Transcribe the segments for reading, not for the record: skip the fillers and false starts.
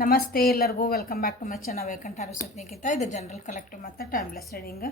ನಮಸ್ತೆ ಎಲ್ಲರಿಗೂ welcome back to my channel Vaikuntha Nikhita. ಇದು ಜನರಲ್ ಕಲೆಕ್ಟಿವ್ ಮತ್ತು ಟೈಮ್ಲೆಸ್ ರೀಡಿಂಗ್.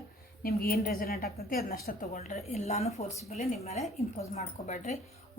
ನಿಮ್ಗೆ ಏನು ರೆಸನೇಟ್ ಆಗ್ತೈತಿ ಅದನ್ನಷ್ಟು ತೊಗೊಳ್ರಿ. ಎಲ್ಲನೂ ಫೋರ್ಸಿಬಲಿ ನಿಮ್ಮ ಮೇಲೆ ಇಂಪೋಸ್ ಮಾಡ್ಕೋಬೇಡ್ರಿ.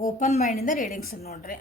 ಓಪನ್ ಮೈಂಡಿಂದ ರೀಡಿಂಗ್ಸ್ ನೋಡಿರಿ.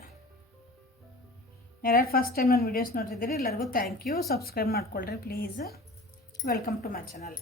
ಯಾರ್ಯಾರು ಫಸ್ಟ್ ಟೈಮ್ ನನ್ನ ವೀಡಿಯೋಸ್ ನೋಡ್ತಿದ್ದೀರಿ ಎಲ್ಲರಿಗೂ ಥ್ಯಾಂಕ್ ಯು. ಸಬ್ಸ್ಕ್ರೈಬ್ ಮಾಡ್ಕೊಳ್ರಿ please. Welcome to my channel.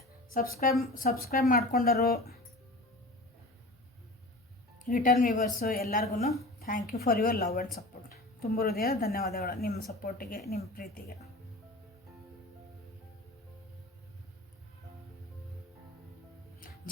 Subscribe ಮಾಡ್ಕೊಂಡರು ರಿಟರ್ನ್ ವ್ಯೂವರ್ಸು ಎಲ್ಲರಿಗೂ thank you for your love and support. ತುಂಬ ಹೃದಯ ಧನ್ಯವಾದಗಳು ನಿಮ್ಮ ಸಪೋರ್ಟಿಗೆ, ನಿಮ್ಮ ಪ್ರೀತಿಗೆ.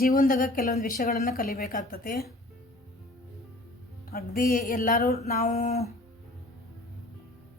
ಜೀವನದಾಗ ಕೆಲವೊಂದು ವಿಷಯಗಳನ್ನು ಕಲಿಬೇಕಾಗ್ತದೆ. ಅಗದಿ ಎಲ್ಲರೂ ನಾವು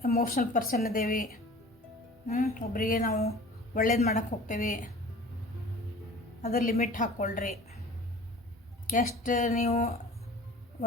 ಎಮೋಷ್ನಲ್ ಪರ್ಸನ್ ಇದ್ದೇವೆ. ಒಬ್ಬರಿಗೆ ನಾವು ಒಳ್ಳೇದು ಮಾಡೋಕ್ಕೆ ಹೋಗ್ತೇವೆ. ಅದ್ರ ಲಿಮಿಟ್ ಹಾಕ್ಕೊಳ್ರಿ. ಎಷ್ಟು ನೀವು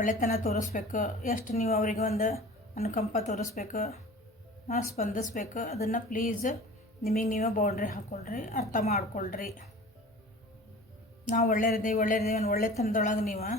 ಒಳ್ಳೆತನ ತೋರಿಸ್ಬೇಕು, ಎಷ್ಟು ನೀವು ಅವರಿಗೆ ಒಂದು ಅನುಕಂಪ ತೋರಿಸ್ಬೇಕು, ಸ್ಪಂದಿಸ್ಬೇಕು, ಅದನ್ನು ಪ್ಲೀಸ್ ನಿಮಗೆ ನೀವೇ ಬೌಂಡ್ರಿ ಹಾಕ್ಕೊಳ್ರಿ, ಅರ್ಥ ಮಾಡ್ಕೊಳ್ರಿ. ನಾವು ಒಳ್ಳೆಯದೇವೆ ಅನ್ನೋ ಒಳ್ಳೆತನದೊಳಗೆ ನೀವು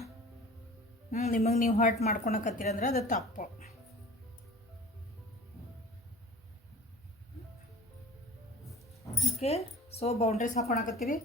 ನಿಮಗೆ ನೀವು ಹರ್ಟ್ ಮಾಡ್ಕೊಳಕತ್ತೀರಂದ್ರೆ ಅದು ತಪ್ಪು. ಓಕೆ, ಸೊ ಬೌಂಡ್ರೀಸ್ ಹಾಕ್ಕೊಳಕತ್ತೀರಿ,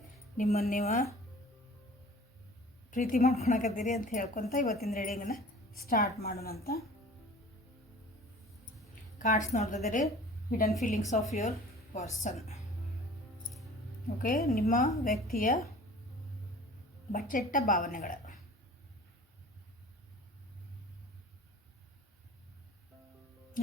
ನಿಮ್ಮನ್ನು ನೀವು ಪ್ರೀತಿ ಮಾಡ್ಕೊಳಕತ್ತೀರಿ ಅಂತ ಹೇಳ್ಕೊತ ಇವತ್ತಿನ ರೀಡಿಂಗನ್ನು ಸ್ಟಾರ್ಟ್ ಮಾಡೋಣಂತ. ಕಾರ್ಡ್ಸ್ ನೋಡ್ತಿದ್ದೀರಿ, hidden feelings of your person. Okay, ನಿಮ್ಮ ವ್ಯಕ್ತಿಯ ಬಚ್ಚಿಟ್ಟ ಭಾವನೆಗಳು.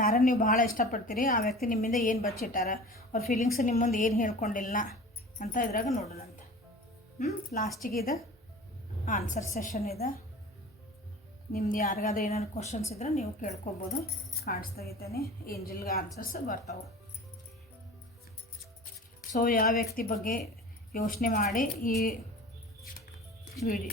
ಯಾರನ್ನು ನೀವು ಭಾಳ ಇಷ್ಟಪಡ್ತೀರಿ ಆ ವ್ಯಕ್ತಿ ನಿಮ್ಮಿಂದ ಏನು ಬಚ್ಚಿಟ್ಟಾರ, ಅವ್ರ ಫೀಲಿಂಗ್ಸ್ ನಿಮ್ಮ ಮುಂದೆ ಏನು ಹೇಳ್ಕೊಂಡಿಲ್ಲ ಅಂತ ಇದ್ರಾಗ ನೋಡೋಣಂತ. ಲಾಸ್ಟಿಗೆ ಇದೆ ಆನ್ಸರ್ ಸೆಷನ್ ಇದೆ. ನಿಮ್ದು ಯಾರಿಗಾದ್ರೂ ಏನಾದ್ರು ಕ್ವಶನ್ಸ್ ಇದ್ದರೆ ನೀವು ಕೇಳ್ಕೊಬೋದು. ಕಾರ್ಡ್ಸ್ ತೆಗಿತೇನೆ, ಏಂಜಲ್ಗೆ ಆನ್ಸರ್ಸ್ ಬರ್ತಾವೆ. ಸೊ ಯಾವ ವ್ಯಕ್ತಿ ಬಗ್ಗೆ ಯೋಚನೆ ಮಾಡಿ ಈ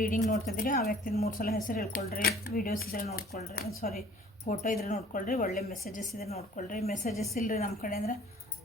ರೀಡಿಂಗ್ ನೋಡ್ತಿದ್ದೀರಿ ಆ ವ್ಯಕ್ತಿದ 3 ಸಲ ಹೆಸರು ಹೇಳ್ಕೊಳ್ರಿ. ವೀಡಿಯೋಸ್ ಇದ್ರೆ ನೋಡ್ಕೊಳ್ರಿ, ಫೋಟೋ ಇದ್ರೆ ನೋಡ್ಕೊಳ್ರಿ. ಒಳ್ಳೆ ಮೆಸೇಜಸ್ ಇದ್ರೆ ನೋಡ್ಕೊಳ್ರಿ. ಮೆಸೇಜಸ್ ಇಲ್ಲರಿ ನಮ್ಮ ಕಡೆ ಅಂದರೆ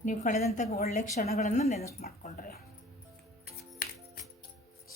ನೀವು ಕಳೆದಂಥ ಒಳ್ಳೆ ಕ್ಷಣಗಳನ್ನು ನೆನಪು ಮಾಡ್ಕೊಳ್ರಿ.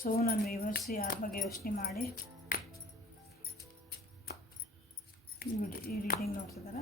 ಸೊ ನನ್ನ ವ್ಯೂವರ್ಸ್ ಯಾರ ಬಗ್ಗೆ ಯೋಚನೆ ಮಾಡಿ ಈ ರೀಡಿಂಗ್ ನೋಡ್ತಿದ್ದಾರೆ,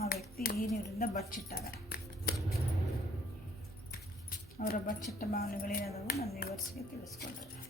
ಆ ವ್ಯಕ್ತಿ ಏನು ಇವರಿಂದ ಬಚ್ಚಿಟ್ಟಾರೆ, ಅವರ ಬಚ್ಚಿಟ್ಟ ಭಾವನೆಗಳೇನದವು ನನ್ನ ವ್ಯೂವರ್ಸ್ಗೆ ತಿಳಿಸ್ಕೊಳ್ರಿ.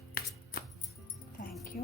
Thank you.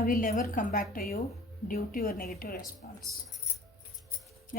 I will never come back to you due to your negative response.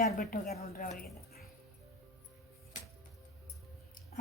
ಯಾರು ಬಿಟ್ಟು ಹೋಗ್ಯಾರ ನೋಡ್ರಿ ಅವರಿಗೆ.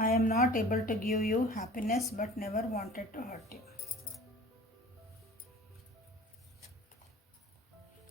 I am not able to give you happiness but never wanted to hurt you.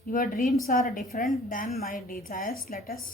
Your dreams are different than my desires. Let us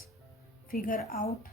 figure out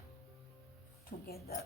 together.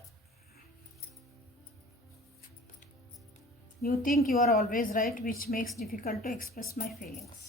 You think you are always right, which makes difficult to express my feelings.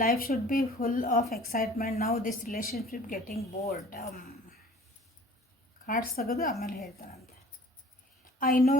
Life should be full of excitement. Now this relationship getting bored. Cards ತೆಗೆದು ಆಮೇಲೆ ಹೇಳ್ತಾನಂತೆ. I know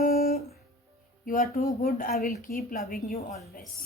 you are too good. I will keep loving you always.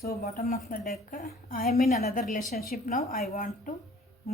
So bottom of the deck, I am in another relationship now. I want to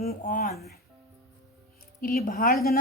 move on. ಇಲ್ಲಿ ಭಾಳ ಜನ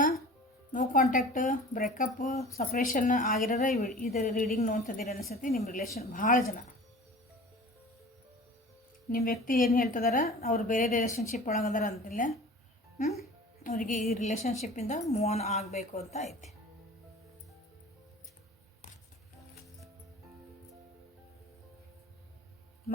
no contact, breakup, separation ಆಗಿರೋರ ಇದು reading ನೋಡ್ತಿದ್ದೀರಿ ಅನಿಸುತ್ತೆ. ನಿಮ್ಮ relation ಭಾಳ ಜನ, ನಿಮ್ಮ ವ್ಯಕ್ತಿ ಏನು ಹೇಳ್ತಿದಾರ, ಅವ್ರು ಬೇರೆ ರಿಲೇಷನ್ಶಿಪ್ ಒಳಗದಾರ ಅಂತಿಲ್ಲ. ಅವರಿಗೆ ಈ ರಿಲೇಷನ್ಶಿಪ್ಪಿಂದ ಮೂವ್ ಆನ್ ಆಗಬೇಕು ಅಂತ ಐತಿ.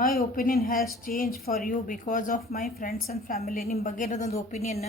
My opinion has change for you because of my friends and family. ನಿಮ್ಮ ಬಗ್ಗೆ ಇರೋದೊಂದು ಒಪಿನಿಯನ್,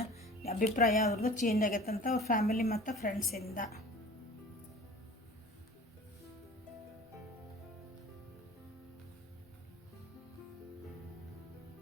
ಅಭಿಪ್ರಾಯ ಅವ್ರದ್ದು ಚೇಂಜ್ ಆಗೈತಂತ ಅವ್ರ ಫ್ಯಾಮಿಲಿ ಮತ್ತು ಫ್ರೆಂಡ್ಸಿಂದ.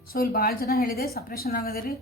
ಸೊ ಇಲ್ಲಿ ಭಾಳ ಜನ ಹೇಳಿದೆ ಸಪ್ರೇಷನ್ ಆಗೋದ್ರಿ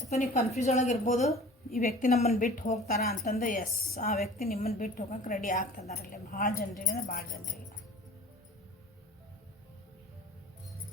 ಅಥವಾ ನೀವು ಕನ್ಫ್ಯೂಸ್ ಒಳಗಿರ್ಬೋದು. ಈ ವ್ಯಕ್ತಿ ನಮ್ಮನ್ನು ಬಿಟ್ಟು ಹೋಗ್ತಾರ ಅಂತಂದು. ಎಸ್, ಆ ವ್ಯಕ್ತಿ ನಿಮ್ಮನ್ನು ಬಿಟ್ಟು ಹೋಗೋಕೆ ರೆಡಿ ಆಗ್ತದಾರಲ್ಲಿ ಭಾಳ ಜನರಿಗೆ, ಅಂದರೆ ಭಾಳ ಜನರಿಗೆ.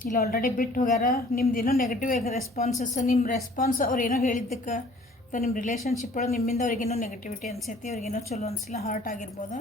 ಇಲ್ಲಿ ಆಲ್ರೆಡಿ ಬಿಟ್ಟು ಹೋಗ್ಯಾರ. ನಿಮ್ದು ಏನೋ ನೆಗೆಟಿವ್ ರೆಸ್ಪಾನ್ಸಸ್, ನಿಮ್ಮ ರೆಸ್ಪಾನ್ಸ್ ಅವ್ರು ಏನೋ ಹೇಳಿದ್ದಕ್ಕೆ ಅಥವಾ ನಿಮ್ಮ ರಿಲೇಷನ್ಶಿಪ್ ಒಳಗೆ ನಿಮ್ಮಿಂದ ಅವ್ರಿಗೇನೋ ನೆಗೆಟಿವಿಟಿ ಅನಿಸೈತಿ, ಅವ್ರಿಗೇನೋ ಚಲೋ ಅನಿಸಿಲ್ಲ, ಹರ್ಟ್ ಆಗಿರ್ಬೋದು.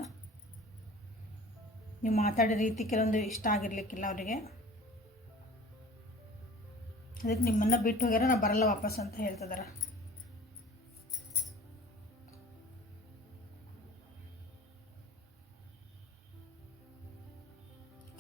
ನೀವು ಮಾತಾಡೋ ರೀತಿ ಕೆಲವೊಂದು ಇಷ್ಟ ಆಗಿರ್ಲಿಕ್ಕಿಲ್ಲ ಅವರಿಗೆ. ಅದಕ್ಕೆ ನಿಮ್ಮನ್ನು ಬಿಟ್ಟು ಹೋಗ್ಯಾರ, ನಾ ಬರಲ್ಲ ವಾಪಸ್ ಅಂತ ಹೇಳ್ತಿದಾರೆ.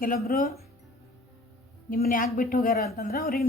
ಕೆಲವೊಬ್ಬರು ನಿಮ್ಮನ್ನ ಯಾಕೆ ಬಿಟ್ಟು ಹೋಗ್ಯಾರ ಅಂತಂದ್ರೆ ಅವ್ರಿಗೆ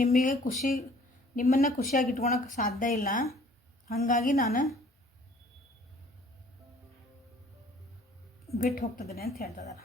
ನಿಮ್ಮನ್ನು ಖುಷಿಯಾಗಿ ಇಟ್ಕೊಳಕ್ಕೆ ಸಾಧ್ಯ ಇಲ್ಲ, ಹಾಗಾಗಿ ನಾನು ಬಿಟ್ಟು ಹೋಗ್ತಿದ್ದೀನಿ ಅಂತ ಹೇಳ್ತಿದ್ದಾರೆ.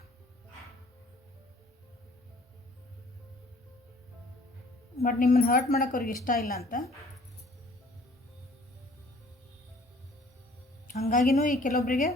ಬಟ್ ನಿಮ್ಮನ್ನು ಹರ್ಟ್ ಮಾಡೋಕೆ ಅವ್ರಿಗೆ ಇಷ್ಟ ಇಲ್ಲ ಅಂತ, ಹಾಗಾಗಿನೂ ಈ ಕೆಲವೊಬ್ಬರಿಗೆ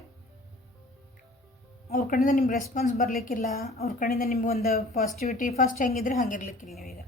ಅವ್ರ ಕಡೆಯಿಂದ ನಿಮ್ಮ ರೆಸ್ಪಾನ್ಸ್ ಬರಲಿಕ್ಕಿಲ್ಲ, ಅವ್ರ ಕಡೆಯಿಂದ ನಿಮ್ಗೊಂದು ಪಾಸಿಟಿವಿಟಿ ಫಸ್ಟ್ ಹೆಂಗಿದ್ರೆ ಹಾಗಿರ್ಲಿಕ್ಕಿಲ್ಲ. ನೀವೀಗ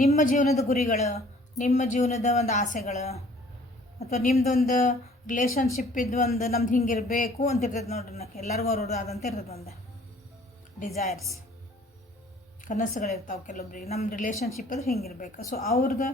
ನಿಮ್ಮ ಜೀವನದ ಗುರಿಗಳು, ನಿಮ್ಮ ಜೀವನದ ಒಂದು ಆಸೆಗಳು, ಅಥವಾ ನಿಮ್ಮದೊಂದು ರಿಲೇಷನ್ಶಿಪ್ ಇದ್ದು ಒಂದು ನಮ್ದು ಹಿಂಗಿರಬೇಕು ಅಂತ ಇರ್ತದೆ ನೋಡ್ರಿ. ನನಗೆ ಎಲ್ಲರಿಗೂ ಅವ್ರದ್ದು ಆದಂತ ಇರ್ತದೆ ಒಂದು ಡಿಸೈರ್ಸ್, ಕನಸುಗಳಿರ್ತಾವೆ ಕೆಲವೊಬ್ರಿಗೆ. ನಮ್ಮ ರಿಲೇಷನ್ಶಿಪ್ ಅಂದ್ರೆ ಹಿಂಗಿರ್ಬೇಕು. ಸೊ ಅವ್ರದ್ದು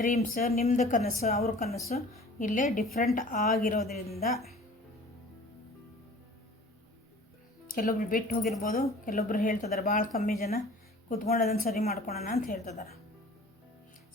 ಡ್ರೀಮ್ಸ್, ನಿಮ್ಮದು ಕನಸು, ಅವ್ರ ಕನಸು ಇಲ್ಲೇ ಡಿಫ್ರೆಂಟ್ ಆಗಿರೋದ್ರಿಂದ ಕೆಲವೊಬ್ರು ಬಿಟ್ಟು ಹೋಗಿರ್ಬೋದು. ಕೆಲವೊಬ್ರು ಹೇಳ್ತಿದ್ದಾರೆ, ಭಾಳ ಕಮ್ಮಿ ಜನ ಕೂತ್ಕೊಂಡು ಅದನ್ನು ಸರಿ ಮಾಡ್ಕೊಳೋಣ ಅಂತ ಹೇಳ್ತಿದ್ದಾರೆ.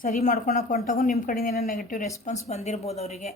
ಸರಿ ಮಾಡ್ಕೊಳಕ್ಕೆ ಹೊಂಟಾಗೂ ನಿಮ್ಮ ಕಡೆಯಿಂದ ಏನೋ ನೆಗೆಟಿವ್ ರೆಸ್ಪಾನ್ಸ್ ಬಂದಿರ್ಬೋದು ಅವರಿಗೆ.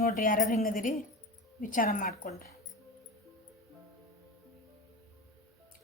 ನೋಡಿರಿ ಯಾರ್ಯಾರು ಹಿಂಗದಿರಿ ವಿಚಾರ ಮಾಡಿಕೊಂಡ್ರೆ.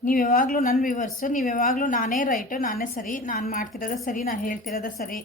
ನೀವು ಯಾವಾಗಲೂ ನನ್ನ ವ್ಯೂವರ್ಸ್, ನೀವು ಯಾವಾಗಲೂ ನಾನೇ ರೈಟ್, ನಾನೇ ಸರಿ, ನಾನು ಮಾಡ್ತಿರೋದ ಸರಿ, ನಾನು ಹೇಳ್ತಿರೋದ ಸರಿ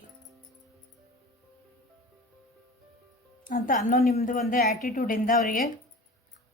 ಅಂತ ಅನ್ನೋ ನಿಮ್ಮದು ಒಂದು ಆ್ಯಟಿಟ್ಯೂಡಿಂದ ಅವರಿಗೆ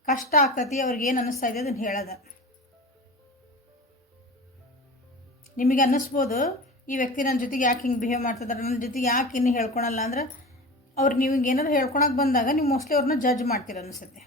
ಕಷ್ಟ ಆಗ್ತತಿ. ಅವ್ರಿಗೆ ಏನು ಅನ್ನಿಸ್ತಾ ಇದೆ ಅದನ್ನು ಹೇಳೋದ. ನಿಮಗೆ ಅನ್ನಿಸ್ಬೋದು ಈ ವ್ಯಕ್ತಿ ನನ್ನ ಜೊತೆಗೆ ಯಾಕೆ ಹಿಂಗೆ ಬಿಹೇವ್ ಮಾಡ್ತಿದ್ದಾರೆ, ನನ್ನ ಜೊತೆಗೆ ಯಾಕೆ ಇನ್ನು ಹೇಳ್ಕೊಳಲ್ಲ ಅಂದ್ರೆ ಅವ್ರು ನೀವು ಹಿಂಗೆ ಏನಾದ್ರು ಹೇಳ್ಕೊಳಕ್ಕೆ ಬಂದಾಗ ನೀವು ಮೋಸ್ಟ್ಲಿ ಅವ್ರನ್ನ ಜಡ್ಜ್ ಮಾಡ್ತೀರ ಅನಿಸುತ್ತೆ.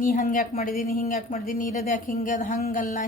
ನೀ ಹಂಗೆ ಯಾಕೆ ಮಾಡಿದ್ದೀನಿ, ಹಿಂಗೆ ಯಾಕೆ ಮಾಡಿದ್ದೀನಿ, ಇರೋದು ಯಾಕೆ ಹಿಂಗೆ, ಅದು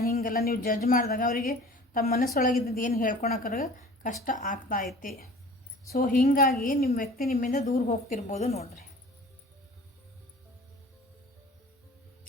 ಹಿಂಗಲ್ಲ ನೀವು ಜಡ್ಜ್ ಮಾಡಿದಾಗ ಅವರಿಗೆ ತಮ್ಮ ಮನಸ್ಸೊಳಗಿದ್ದು ಏನು ಹೇಳ್ಕೊಳಕ್ಕಾಗ ಕಷ್ಟ ಆಗ್ತಾ ಐತಿ. ಸೊ ಹೀಗಾಗಿ ನಿಮ್ಮ ವ್ಯಕ್ತಿ ನಿಮ್ಮಿಂದ ದೂರ ಹೋಗ್ತಿರ್ಬೋದು ನೋಡ್ರಿ.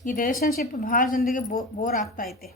ಈ ರಿಲೇಷನ್ಶಿಪ್ ಭಾಳ ಜನರಿಗೆ ಬೋರ್ ಆಗ್ತಾಯಿದೆ.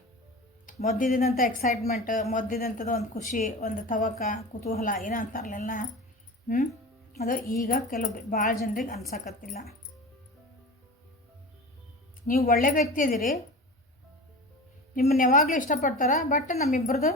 ಮೊದಲಿದಂಥ ಎಕ್ಸೈಟ್ಮೆಂಟ್, ಮೊದಲಿದಂಥದ್ದು ಒಂದು ಖುಷಿ, ಒಂದು ತವಕ, ಕುತೂಹಲ ಏನೋ ಅಂತಾರಲ್ಲ, ಅದು ಈಗ ಕೆಲವು ಭಾಳ ಜನರಿಗೆ ಅನ್ಸಕತ್ತಿಲ್ಲ. ನೀವು ಒಳ್ಳೆ ವ್ಯಕ್ತಿ ಇದೀರಿ, ನಿಮ್ಮನ್ನು ಯಾವಾಗಲೂ ಇಷ್ಟಪಡ್ತಾರೆ, ಬಟ್ ನಮ್ಮಿಬ್ಬರದು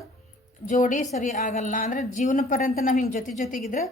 ಜೋಡಿ ಸರಿ ಆಗಲ್ಲ. ಅಂದರೆ ಜೀವನ ಪರ್ಯಂತ ನಾವು ಹಿಂಗೆ ಜೊತೆಗಿದ್ರೆ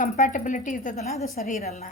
ಕಂಪ್ಯಾಟಬಿಲಿಟಿ ಇರ್ತದಲ್ಲ, ಅದು ಸರಿ ಇರಲ್ಲ,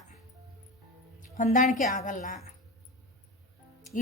ಹೊಂದಾಣಿಕೆ ಆಗಲ್ಲ.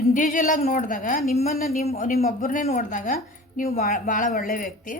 ಇಂಡಿವಿಜುವಲಾಗಿ ನೋಡಿದಾಗ ನಿಮ್ಮೊಬ್ಬರನ್ನೇ ನೋಡಿದಾಗ ನೀವು ಭಾಳ ಒಳ್ಳೆಯ ವ್ಯಕ್ತಿ,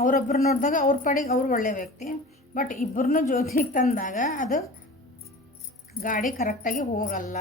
ಅವರೊಬ್ಬರು ನೋಡಿದಾಗ ಅವ್ರ ಪಾಡಿಗೆ ಅವ್ರು ಒಳ್ಳೆಯ ವ್ಯಕ್ತಿ. ಬಟ್ ಇಬ್ಬರನ್ನೂ ಜೊತೆಗೆ ತಂದಾಗ ಅದು ಗಾಡಿ ಕರೆಕ್ಟಾಗಿ ಹೋಗಲ್ಲ.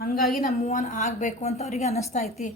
ಹಾಗಾಗಿ ನಾವು ಮೂವ್ ಆನ್ ಆಗಬೇಕು ಅಂತ ಅವರಿಗೆ ಅನ್ನಿಸ್ತಾ ಐತಿ.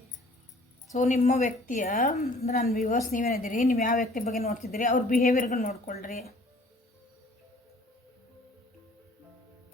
ಸೊ ನಿಮ್ಮ ವ್ಯಕ್ತಿಯ ಅಂದರೆ ನನ್ನ ವ್ಯೂವರ್ಸ್ ನೀವೇನಿದ್ದೀರಿ, ನೀವು ಯಾವ ವ್ಯಕ್ತಿ ಬಗ್ಗೆ ನೋಡ್ತಿದ್ದೀರಿ, ಅವ್ರ ಬಿಹೇವಿಯರ್ಗಳು ನೋಡ್ಕೊಳ್ರಿ,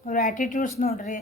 ಅವ್ರ ಆ್ಯಟಿಟ್ಯೂಡ್ಸ್ ನೋಡ್ರಿ.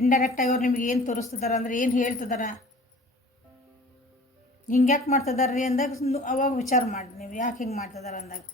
ಇಂಡೈರೆಕ್ಟಾಗಿ ಅವ್ರು ನಿಮ್ಗೆ ಏನು ತೋರಿಸ್ತಿದಾರೆ ಅಂದರೆ ಏನು ಹೇಳ್ತಿದಾರ, ಹಿಂಗೆ ಯಾಕೆ ಮಾಡ್ತಿದಾರೆ ರೀ ಅಂದಾಗ ಅವಾಗ ವಿಚಾರ ಮಾಡಿ ನೀವು ಯಾಕೆ ಹಿಂಗೆ ಮಾಡ್ತಿದಾರೆ ಅಂದಾಗ.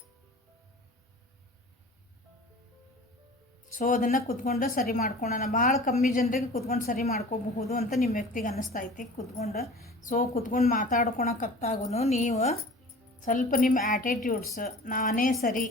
ಸೊ ಅದನ್ನು ಕುತ್ಕೊಂಡು ಸರಿ ಮಾಡ್ಕೊಳೋಣ. ಭಾಳ ಕಮ್ಮಿ ಜನರಿಗೆ ಕುತ್ಕೊಂಡು ಸರಿ ಮಾಡ್ಕೋಬಹುದು ಅಂತ ನಿಮ್ಮ ವ್ಯಕ್ತಿಗೆ ಅನ್ನಿಸ್ತಾ ಐತಿ ಕುತ್ಕೊಂಡು. ಸೊ ಕುತ್ಕೊಂಡು ಮಾತಾಡ್ಕೊಳಕತ್ತಾಗೂ ನೀವು ಸ್ವಲ್ಪ ನಿಮ್ಮ ಆ್ಯಟಿಟ್ಯೂಡ್ಸ್, ನಾನೇ ಸರಿ,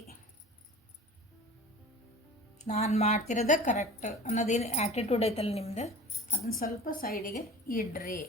ನಾನು ಮಾಡ್ತಿರೋದೇ ಕರೆಕ್ಟ್ ಅನ್ನೋದೇನು ಆ್ಯಟಿಟ್ಯೂಡ್ ಐತಲ್ಲ ನಿಮ್ಮದು, ಅದನ್ನು ಸ್ವಲ್ಪ ಸೈಡಿಗೆ ಇಡ್ರಿ.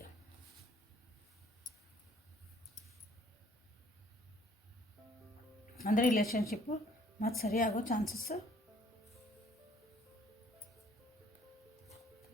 ಅಂದರೆ ರಿಲೇಷನ್ಶಿಪ್ಪು ಮತ್ತು ಸರಿ ಆಗೋ ಚಾನ್ಸಸ್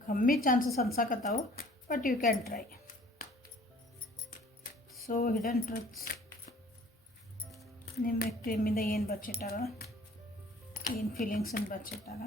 ಕಮ್ಮಿ ಚಾನ್ಸಸ್ ಅನ್ಸಕತ್ತಾವು, but you can try. So hidden truths, ನಿಮ್ಮ ವ್ಯಕ್ತಿ ನಿಮ್ಮಿಂದ ಏನು ಬಚ್ಚಿಟ್ಟಾರ, ಏನು ಫೀಲಿಂಗ್ಸನ್ನು ಬಚ್ಚಿಟ್ಟಾರ.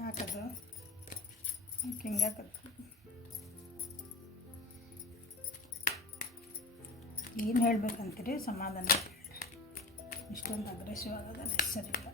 ಯಾಕದು ಹಿಂಗಾಕದು, ಏನು ಹೇಳ್ಬೇಕಂತೀರಿ, ಸಮಾಧಾನ ಹೇಳ್ರಿ. ಇಷ್ಟೊಂದು ಅಗ್ರೆಸಿವ್ ಆಗೋದು ಸರಿ ಇಲ್ಲ,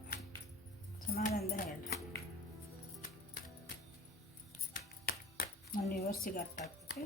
ಸಮಾಧಾನದ ಹೇಳ್ರಿ. ನಮ್ಮ ವ್ಯೂವರ್ಸಿಗೆ ಅರ್ಥ ಆಗ್ತೈತಿ,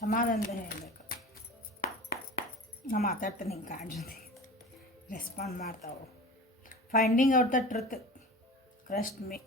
ಸಮಾಧಾನದ ಹೇಳಬೇಕು. ನಾ ಮಾತಾಡ್ತೀನಿ ಹಿಂಗೆ ಕಾರ್ಡ್ ಜೊತೆ ರೆಸ್ಪಾಂಡ್ ಮಾಡ್ತಾವೆ. Finding out the truth, trust me.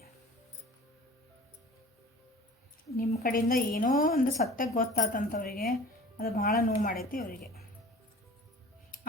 ನಿಮ್ಮ ಕಡೆಯಿಂದ ಏನೋ ಒಂದು ಸತ್ಯ ಗೊತ್ತಾತಂತವರಿಗೆ, ಅದು ಭಾಳ ನೋವು ಮಾಡೈತಿ ಅವರಿಗೆ.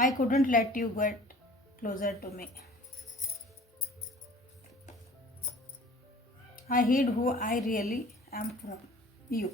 I couldn't let you get closer to me. I hid who I really am from you.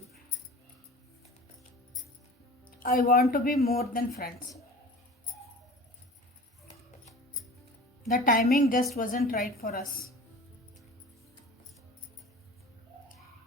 I want to be more than friends. The timing just wasn't right for us.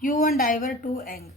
You and I were too young.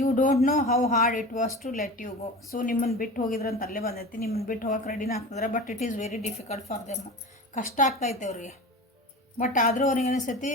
You don't know how hard it was to let you go. So ನಿಮ್ಮನ್ನು ಬಿಟ್ಟು ಹೋಗಿದ್ರೆ ಅಂತ ಅಲ್ಲೇ ಬಂದೈತಿ. ನಿಮ್ಮನ್ನು ಬಿಟ್ಟು ಹೋಗಕ್ಕೆ ರೆಡಿನ ಆಗ್ತದ್ರೆ, but it is very difficult for them. ಕಷ್ಟ ಆಗ್ತೈತೆ ಅವ್ರಿಗೆ. ಬಟ್ ಆದರೂ ಅವ್ರಿಗೆ ಅನಿಸ್ತೈತಿ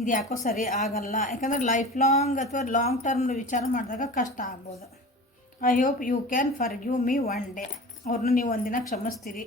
ಇದು ಯಾಕೋ ಸರಿ ಆಗಲ್ಲ. ಯಾಕಂದ್ರೆ ಲೈಫ್ ಲಾಂಗ್ ಅಥವಾ ಲಾಂಗ್ ಟರ್ಮ್ ವಿಚಾರ ಮಾಡಿದಾಗ ಕಷ್ಟ ಆಗ್ಬೋದು. I hope you can forgive me one day. ಅವ್ರನ್ನ ನೀವು ಒಂದಿನ ಕ್ಷಮಿಸ್ತೀರಿ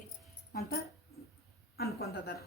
ಅಂತ ಅನ್ಕೊತದಾರ.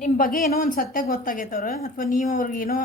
ನಿಮ್ಮ ಬಗ್ಗೆ ಏನೋ ಒಂದು ಸತ್ಯ ಗೊತ್ತಾಗೈತೆ ಅವ್ರು, ಅಥವಾ ನೀವು ಅವ್ರಿಗೇನೋ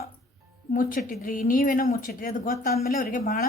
ಮುಚ್ಚಿಟ್ಟಿದ್ರಿ, ನೀವೇನೋ ಮುಚ್ಚಿಟ್ರಿ, ಅದು ಗೊತ್ತಾದ್ಮೇಲೆ ಅವರಿಗೆ ಭಾಳ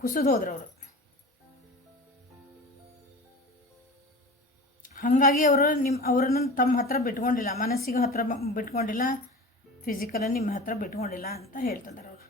ಕುಸಿದು ಹೋದ್ರು ಅವರು. ಹಾಗಾಗಿ ಅವರನ್ನು ತಮ್ಮ ಹತ್ರ ಬಿಟ್ಕೊಂಡಿಲ್ಲ, ಮನಸ್ಸಿಗೆ ಹತ್ರ ಬಿಟ್ಕೊಂಡಿಲ್ಲ, ಫಿಸಿಕಲಿ ನಿಮ್ಮ ಹತ್ರ ಬಿಟ್ಕೊಂಡಿಲ್ಲ ಅಂತ ಹೇಳ್ತಿದ್ದಾರೆ ಅವರು.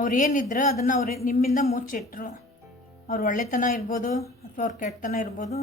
ಅವ್ರು ಏನಿದ್ರು ಅದನ್ನು ನಿಮ್ಮಿಂದ ಮುಚ್ಚಿಟ್ರು. ಅವ್ರ ಒಳ್ಳೆತನ ಇರ್ಬೋದು ಅಥವಾ ಅವ್ರ ಕೆಟ್ಟತನ ಇರ್ಬೋದು.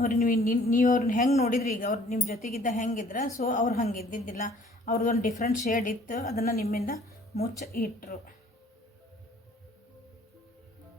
ಅವ್ರಿಗೆ ನೀವು ಅವ್ರನ್ನ ಹೆಂಗೆ ನೋಡಿದ್ರಿ, ಈಗ ಅವ್ರು ನಿಮ್ಮ ಜೊತೆಗಿದ್ದ ಹೆಂಗಿದ್ರೆ, ಸೊ ಅವ್ರು ಹಂಗೆ ಇದ್ದಿದ್ದಿಲ್ಲ. ಅವ್ರದ್ದೊಂದು ಡಿಫ್ರೆಂಟ್ ಶೇಡ್ ಇತ್ತು, ಅದನ್ನು ನಿಮ್ಮಿಂದ ಮುಚ್ಚಿ ಇಟ್ಟರು.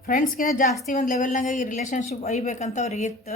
ಫ್ರೆಂಡ್ಸ್ಗಿಂತ ಜಾಸ್ತಿ ಒಂದು ಲೆವೆಲ್ನಾಗ ಈ ರಿಲೇಷನ್ಶಿಪ್ ಒಯ್ಬೇಕಂತ ಅವ್ರಿಗೆ ಇತ್ತು.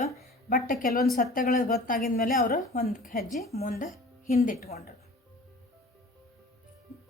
ಬಟ್ ಕೆಲವೊಂದು ಸತ್ಯಗಳು ಗೊತ್ತಾಗಿದ ಮೇಲೆ ಅವರು ಒಂದು ಹೆಜ್ಜೆ ಮುಂದೆ ಹಿಂದಿಟ್ಕೊಂಡ್ರು.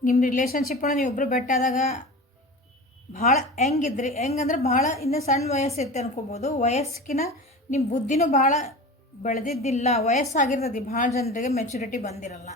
ನಿಮ್ಮ ರಿಲೇಷನ್ಶಿಪ್ಪನ್ನು ನೀವು ಒಬ್ಬರು ಭೇಟಿಯಾದಾಗ ಭಾಳ ಹೆಂಗಿದ್ರಿ, ಹೆಂಗಂದ್ರೆ ಭಾಳ ಇನ್ನೂ ಸಣ್ಣ ವಯಸ್ಸಿತ್ತು ಅನ್ಕೋಬೋದು. ವಯಸ್ಸಿನ ನಿಮ್ಮ ಬುದ್ಧಿನೂ ಭಾಳ ಬೆಳೆದಿದ್ದಿಲ್ಲ, ವಯಸ್ಸಾಗಿರ್ತದೆ. ಭಾಳ ಜನರಿಗೆ ಮೆಚುರಿಟಿ ಬಂದಿರಲ್ಲ.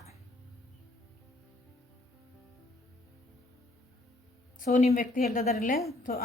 ಸೊ ನಿಮ್ಮ ವ್ಯಕ್ತಿ ಹೇಳ್ತದಾರಲ್ಲೇ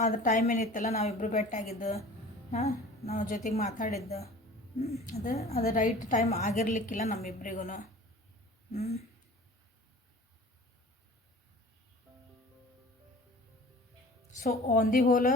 ಅದು ಟೈಮ್ ಏನಿತ್ತಲ್ಲ, ನಾವಿಬ್ಬರು ಭೇಟಿಯಾಗಿದ್ದು, ನಾವು ಜೊತೆಗೆ ಮಾತಾಡಿದ್ದು, ಅದು ರೈಟ್ ಟೈಮ್ ಆಗಿರ್ಲಿಕ್ಕಿಲ್ಲ ನಮ್ಮಿಬ್ಬರಿಗೂ. ಸೊ ಆನ್ ದಿ ಹೋಲ್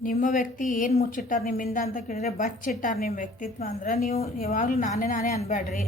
ನಿಮ್ಮ ವ್ಯಕ್ತಿ ಏನು ಮುಚ್ಚಿಟ್ಟಾರ ನಿಮ್ಮಿಂದ ಅಂತ ಕೇಳಿದ್ರೆ, ಬಚ್ಚಿಟ್ಟಾರ ನಿಮ್ಮ ವ್ಯಕ್ತಿತ್ವ ಅಂದ್ರೆ, ನೀವು ಯಾವಾಗಲೂ ನಾನೇ ಅನ್ಬೇಡ್ರಿ.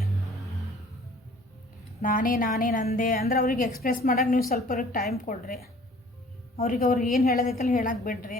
ನಾನೇ ನಂದೇ ಅಂದ್ರೆ ಅವ್ರಿಗೆ ಎಕ್ಸ್ಪ್ರೆಸ್ ಮಾಡೋಕೆ ನೀವು ಸ್ವಲ್ಪ ಅವ್ರಿಗೆ ಟೈಮ್ ಕೊಡ್ರಿ. ಅವ್ರಿಗೆ ಏನು ಹೇಳೋದೈತಲ್ಲ ಹೇಳಕ್ಕೆ ಬಿಡ್ರಿ.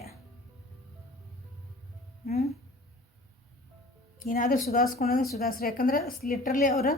ಏನಾದರೂ ಸುಧಾರಿಸ್ಕೊಂಡ್ರೆ ಸುಧಾರಿಸ್ರಿ. ಯಾಕಂದ್ರೆ ಲಿಟ್ರಲಿ ಅವರು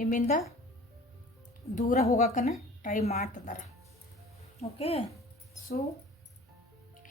ನಿಮ್ಮಿಂದ ದೂರ ಹೋಗೋಕ್ಕನ್ನ ಟ್ರೈ ಮಾಡ್ತಿದ್ದಾರೆ. ಓಕೆ, ಸೊ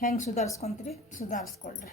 ಹೆಂಗೆ ಸುಧಾರಿಸ್ಕೊತೀರಿ, ಸುಧಾರಿಸ್ಕೊಳ್ರಿ.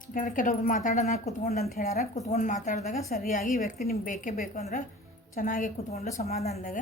ಯಾಕಂದ್ರೆ ಕೆಲವ್ರು ಮಾತಾಡೋಣ ಕೂತ್ಕೊಂಡು ಅಂತ ಹೇಳ್ಯಾರ. ಕೂತ್ಕೊಂಡು ಮಾತಾಡಿದಾಗ ಸರಿಯಾಗಿ ಈ ವ್ಯಕ್ತಿ ನಿಮ್ಗೆ ಬೇಕೇ ಬೇಕು ಅಂದ್ರೆ ಚೆನ್ನಾಗಿ ಕೂತ್ಕೊಂಡು ಸಮಾಧಾನದಾಗ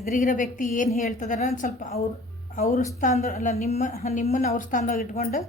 ಎದುರಿಗಿರೋ ವ್ಯಕ್ತಿ ಏನು ಹೇಳ್ತಿದಾರ ಸ್ವಲ್ಪ ಅವ್ರ ಸ್ಥಾನದ ಅಲ್ಲ, ನಿಮ್ಮನ್ನು ಅವ್ರ ಸ್ಥಾನದಾಗ ಇಟ್ಕೊಂಡು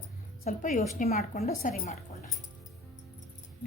ಸ್ವಲ್ಪ ಯೋಚನೆ ಮಾಡಿಕೊಂಡು ಸರಿ ಮಾಡಿಕೊಂಡ್ರೆ.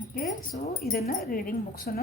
ಓಕೆ, ಸೊ ಇದನ್ನು ರೀಡಿಂಗ್ ಮುಗಿಸೋಣ.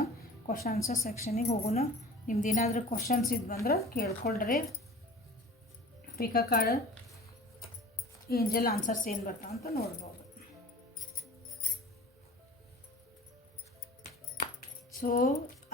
ಕ್ವಶನ್ ಆನ್ಸರ್ ಸೆಕ್ಷನಿಗೆ ಹೋಗೋಣ. ನಿಮ್ದು ಏನಾದರೂ ಕ್ವಶನ್ಸ್ ಇದು ಬಂದ್ರೆ ಕೇಳ್ಕೊಳ್ರಿ. ಪಿಕಾ ಕಾರ್ಡ್ ಏಂಜಲ್ ಆನ್ಸರ್ಸ್ ಏನು ಬರ್ತಾವ ಅಂತ ನೋಡ್ಬೋದು. ಸೊ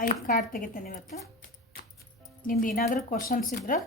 5 ಕಾರ್ಡ್ ತೆಗಿತೇನೆ ಇವತ್ತು. ನಿಮ್ದು ಏನಾದರೂ ಕ್ವಶನ್ಸ್ ಇದ್ರೆ,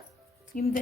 ನಿಮ್ದು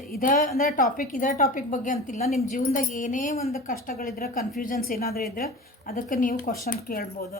ಅಂದರೆ ಟಾಪಿಕ್ ಬಗ್ಗೆ ಅಂತಿಲ್ಲ, ನಿಮ್ಮ ಜೀವನದಾಗ ಏನೇ ಒಂದು ಕಷ್ಟಗಳಿದ್ರೆ, ಕನ್ಫ್ಯೂಷನ್ಸ್ ಏನಾದರೂ ಇದ್ದರೆ ಅದಕ್ಕೆ ನೀವು ಕ್ವಶನ್ ಕೇಳ್ಬೋದು.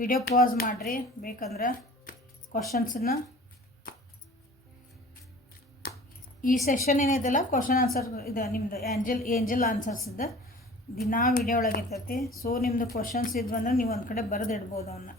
ವಿಡಿಯೋ ಪಾಸ್ ಮಾಡಿರಿ ಬೇಕಂದ್ರೆ ಕ್ವಶನ್ಸನ್ನು. ಈ ಸೆಷನ್ ಏನಿದೆಲ್ಲ ಕ್ವಶನ್ ಆನ್ಸರ್ ಇದೆ ನಿಮ್ಮದು ಏಂಜಲ್ ಆನ್ಸರ್ಸ್ ಇದೆ, ದಿನಾ ವಿಡಿಯೋ ಒಳಗೆ ಇರ್ತೈತಿ. ಸೊ ನಿಮ್ಮದು ಕ್ವಶನ್ಸ್ ಇದ್ವು ಅಂದ್ರೆ ನೀವು ಒಂದು ಕಡೆ ಬರೆದಿಡ್ಬೋದು ಅವನ್ನ.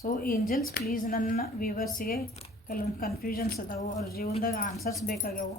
ಸೊ ಏಂಜಲ್ಸ್ ಪ್ಲೀಸ್ ನನ್ನ ವ್ಯೂವರ್ಸಿಗೆ ಕೆಲವೊಂದು ಕನ್ಫ್ಯೂಷನ್ಸ್ ಅದಾವು, ಅವ್ರ ಜೀವನದಾಗ ಆನ್ಸರ್ಸ್ ಬೇಕಾಗ್ಯಾವು,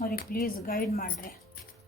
ಅವ್ರಿಗೆ ಪ್ಲೀಸ್ ಗೈಡ್ ಮಾಡಿರಿ.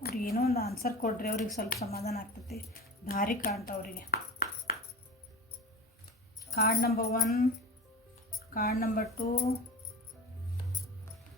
ಅವ್ರಿಗೆ ಏನೋ ಒಂದು ಆನ್ಸರ್ ಕೊಡ್ರಿ, ಅವ್ರಿಗೆ ಸ್ವಲ್ಪ ಸಮಾಧಾನ ಆಗ್ತೈತಿ, ದಾರಿ ಕಾಣ್ತಾವ್ರಿಗೆ. Card number 1, card number 2,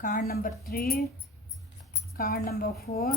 card number 3, card number 4,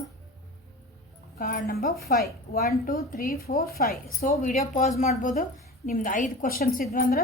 card number 5. 1 2 3 4 5. So video pass ಮಾಡ್ಬೋದು. ನಿಮ್ದು 5 ಕ್ವಶನ್ಸ್ ಇದ್ವು ಅಂದ್ರೆ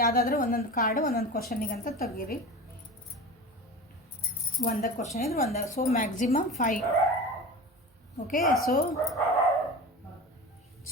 ಯಾವುದಾದ್ರೂ ಒಂದೊಂದು ಕಾರ್ಡು ಒಂದೊಂದು ಕ್ವಶನಿಗಂತ ತೆಗೀರಿ. ಒಂದೇ ಕ್ವಶನ್ ಇದ್ರೆ ಒಂದೇ. So maximum 5. Okay.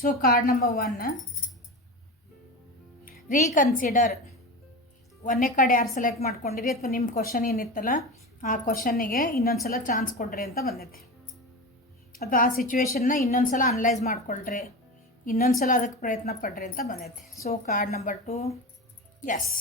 So card number 1, reconsider. ಒಂದನೇ ಕಾರ್ಡ್ ಯಾರು ಸೆಲೆಕ್ಟ್ ಮಾಡ್ಕೊಂಡಿರಿ ಅಥವಾ ನಿಮ್ಮ ಕ್ವಶನ್ ಏನಿತ್ತಲ್ಲ ಆ ಕ್ವಶನ್ನಿಗೆ ಇನ್ನೊಂದ್ಸಲ ಚಾನ್ಸ್ ಕೊಡ್ರಿ ಅಂತ ಬಂದೈತಿ, ಅಥವಾ ಆ ಸಿಚುವೇಶನ್ನ ಇನ್ನೊಂದ್ಸಲ ಅನಲೈಸ್ ಮಾಡ್ಕೊಳ್ರಿ, ಇನ್ನೊಂದ್ಸಲ ಅದಕ್ಕೆ ಪ್ರಯತ್ನ ಪಡ್ರಿ ಅಂತ ಬಂದೈತಿ. So card number 2, yes.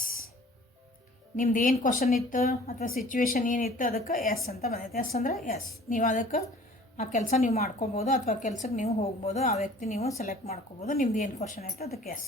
ನಿಮ್ದು ಏನು ಕ್ವಶನ್ ಇತ್ತು ಅಥವಾ ಸಿಚುವೇಶನ್ ಏನಿತ್ತು ಅದಕ್ಕೆ ಎಸ್ ಅಂತ ಬಂದೈತೆ. ಎಸ್ ಅಂದರೆ ಎಸ್, ನೀವು ಅದಕ್ಕೆ ಆ ಕೆಲಸ ನೀವು ಮಾಡ್ಕೋಬೋದು ಅಥವಾ ಕೆಲಸಕ್ಕೆ ನೀವು ಹೋಗ್ಬೋದು, ಆ ವ್ಯಕ್ತಿ ನೀವು ಸೆಲೆಕ್ಟ್ ಮಾಡ್ಕೋಬೋದು. ನಿಮ್ದು ಏನು ಕ್ವಶನ್ ಐತೆ ಅದಕ್ಕೆ yes.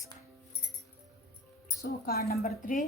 So card number 3,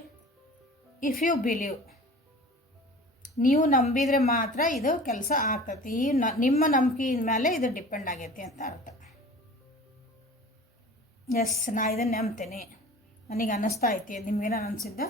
if you believe. ನೀವು ನಂಬಿದರೆ ಮಾತ್ರ ಇದು ಕೆಲಸ ಆಗ್ತೈತಿ. ನಿಮ್ಮ ನಂಬಿಕೆ ಮೇಲೆ ಇದು ಡಿಪೆಂಡ್ ಆಗೈತಿ ಅಂತ ಅರ್ಥ. ಎಸ್, ನಾ ಇದನ್ನು ನಂಬ್ತೇನೆ, ನನಗೆ ಅನ್ನಿಸ್ತಾ ಐತಿ, ನಿಮ್ಗೇನೋ ಅನಿಸಿದ್ದ.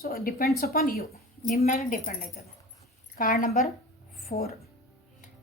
ಸೊ ಡಿಪೆಂಡ್ಸ್ ಅಪಾನ್ ಯು, ನಿಮ್ಮ ಮೇಲೆ ಡಿಪೆಂಡ್ ಆಯ್ತದೆ. Card number 4,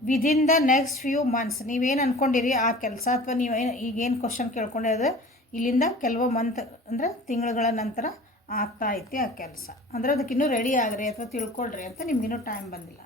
within the next few months. ನೀವೇನು ಅಂದ್ಕೊಂಡಿರಿ ಆ ಕೆಲಸ ಅಥವಾ ನೀವೇನು ಈಗೇನು ಕ್ವಶನ್ ಕೇಳ್ಕೊಂಡಿರೋದು ಇಲ್ಲಿಂದ ಕೆಲವು ಮಂತ್ ಅಂದರೆ ತಿಂಗಳುಗಳ ನಂತರ ಆಗ್ತಾ ಐತಿ ಆ ಕೆಲಸ. ಅಂದರೆ ಅದಕ್ಕೆ ಇನ್ನೂ ರೆಡಿ ಆಗ್ರಿ ಅಥವಾ ತಿಳ್ಕೊಳ್ರಿ ಅಂತ ನಿಮ್ಗಿನ್ನೂ ಟೈಮ್ ಬಂದಿಲ್ಲ.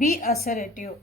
Be assertive.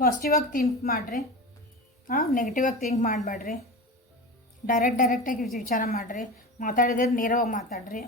ಪಾಸಿಟಿವಾಗಿ ಥಿಂಕ್ ಮಾಡಿರಿ, ನೆಗೆಟಿವಾಗಿ ಥಿಂಕ್ ಮಾಡಬೇಡ್ರಿ. ಡೈರೆಕ್ಟಾಗಿ ವಿಚಾರ ಮಾಡಿರಿ. ಮಾತಾಡಿದ್ರೆ ನೇರವಾಗಿ ಮಾತಾಡ್ರಿ,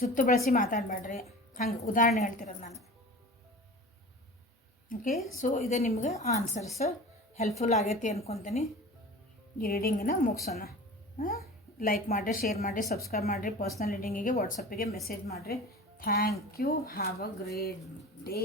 ಸುತ್ತು ಬಳಸಿ ಮಾತಾಡಬೇಡ್ರಿ. ಹಂಗೆ ಉದಾಹರಣೆ ಹೇಳ್ತಿರೋದು ನಾನು. ಓಕೆ. ಸೊ ಇದು ನಿಮ್ಗೆ ಆನ್ಸರ್ಸ್ ಹೆಲ್ಪ್ಫುಲ್ ಆಗೈತಿ ಅಂದ್ಕೊತೀನಿ. ಈ ರೀಡಿಂಗನ್ನು ಮುಗಿಸೋಣ. ಲೈಕ್ ಮಾಡಿರಿ, ಶೇರ್ ಮಾಡಿರಿ, ಸಬ್ಸ್ಕ್ರೈಬ್ ಮಾಡಿರಿ. ಪರ್ಸ್ನಲ್ ರೀಡಿಂಗಿಗೆ ವಾಟ್ಸಪ್ಪಿಗೆ ಮೆಸೇಜ್ ಮಾಡಿರಿ. Thank you. Have a great day.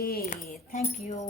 Thank you.